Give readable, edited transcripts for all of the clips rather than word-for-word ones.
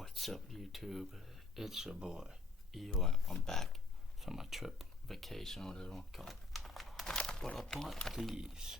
What's up, YouTube? It's your boy, EOM. I'm back from my trip, vacation, whatever you want to call it. But I bought these.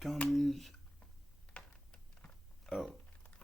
Gummies. Oh,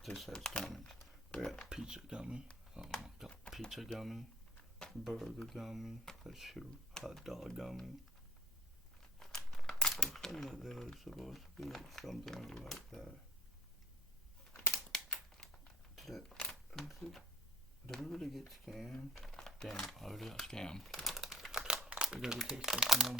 this says gummies. We got pizza gummy. Got pizza gummy, burger gummy, hot dog gummy. Looks like that there's supposed to be like something like that. Did I really get scammed? Damn, I already got scammed. We gotta take something on.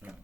No.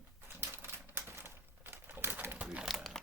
Oh, I can't read the back.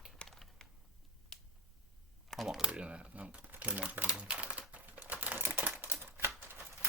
I'm not reading that. No, too much reading.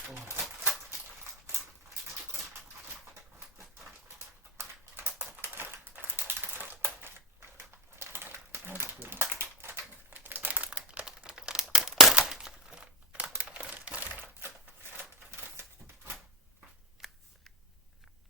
Oh.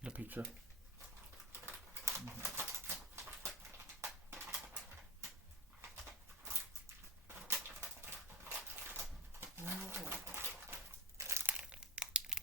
The pizza.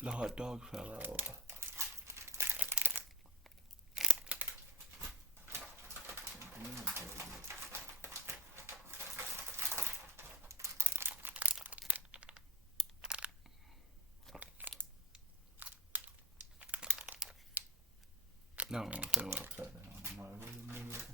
The hot dog fell out. No, they went upside down. Am I really moving?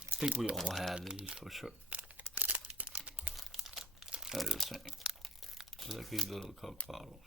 I think we all had these for sure. That is the same. It's like these little Coke bottles.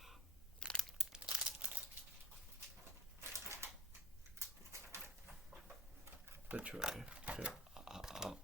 The tray.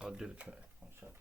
I'll do the tray. One second.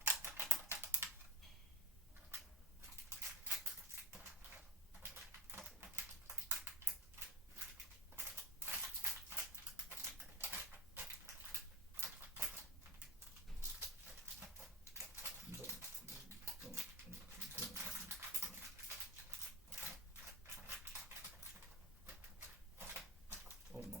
Oh no.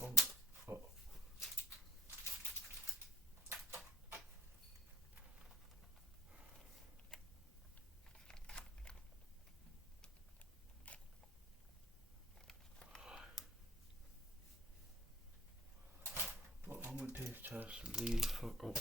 Oh. Well, I'm gonna taste test these for. Oh.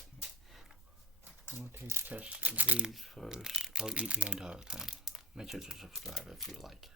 I'm gonna taste test these first. I'll eat the entire thing. Make sure to subscribe if you like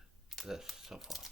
this so far.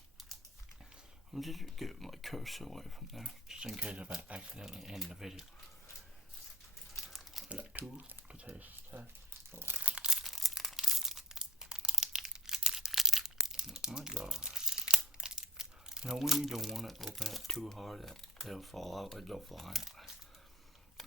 I'm just getting my cursor away from there, just in case if I accidentally end the video. I got two to taste test. Oh my gosh. You know when you don't want to open it too hard that they'll fall out or go flying.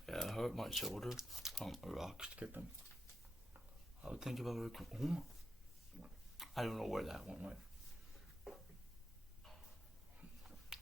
Yeah, it hurt my shoulder from rock skipping. I would think about it. Oh, I don't know where that one went.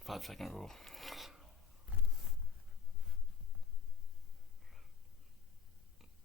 5-second rule.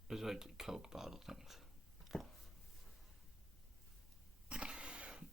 It's like Coke bottle things.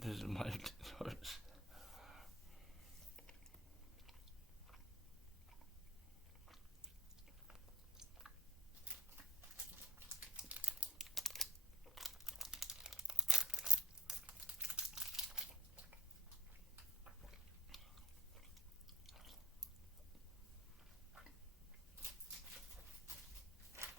This is my source.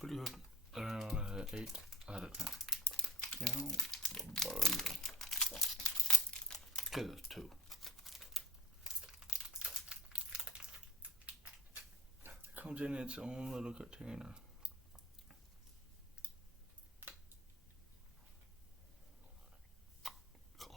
Pretty good. 8 out of 10. Now, the burger. Okay, there's 2. It comes in its own little container.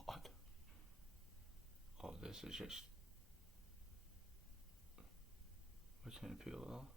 God. Oh, this is just. I can't peel it off.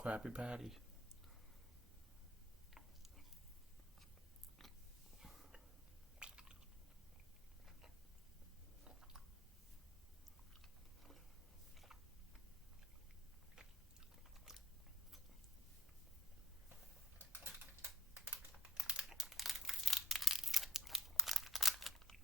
Krabby Patty.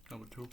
Number 2.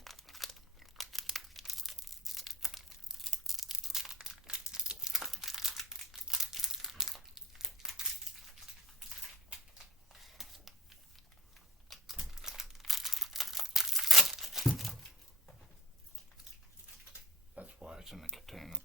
That's why it's in the container.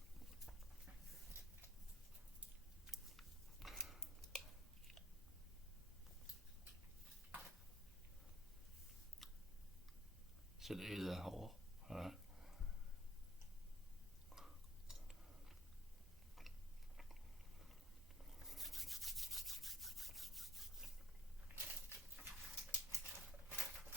So it is a hole, alright.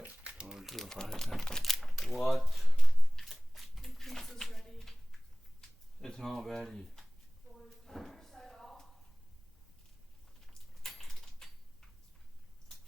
Okay, so we'll do the fries now. What? Your pizza's ready. It's not ready. Well, your timer set off.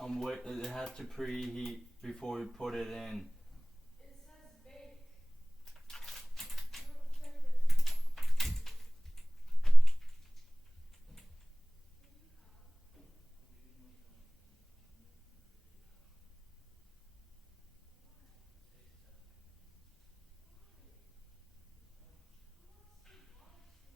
I'm wait. It has to preheat before we put it in. It says bake. Don't check it.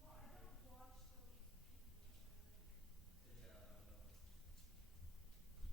Well, I don't watch those people. How do you know that?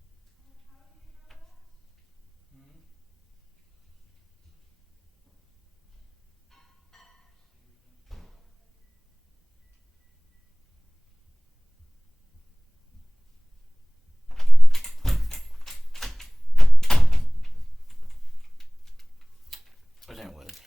But anyways,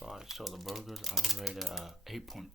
alright. So the burgers I rated 8.5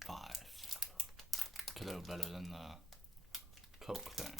because they were better than the Coke thing.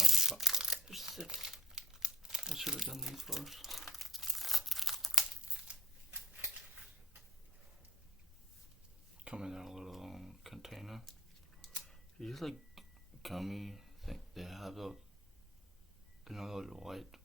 Okay, there's 6. I should have done these first. Come in a little container. These like gummy thing. They have those, you know, those white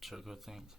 sugar things.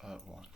At once.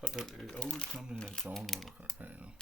But it always comes in its own little container.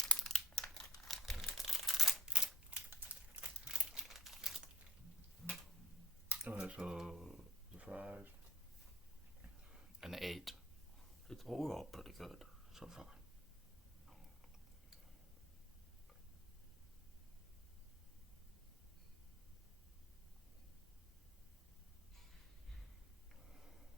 Alright, so the fries an 8. It's overall pretty good so far.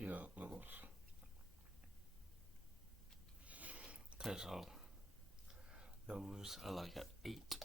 your levels. Okay, so those are like an 8.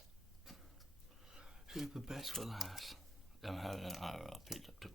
Save the best for last. I'm having an IRL pizza too.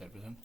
That's everything.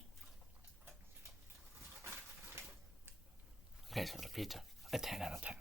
Okay, so the pizza, a 10 out of 10.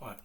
Alright.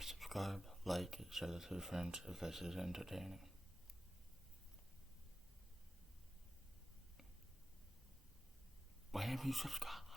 Subscribe, like, share this with friends if this is entertaining. Why haven't you subscribed?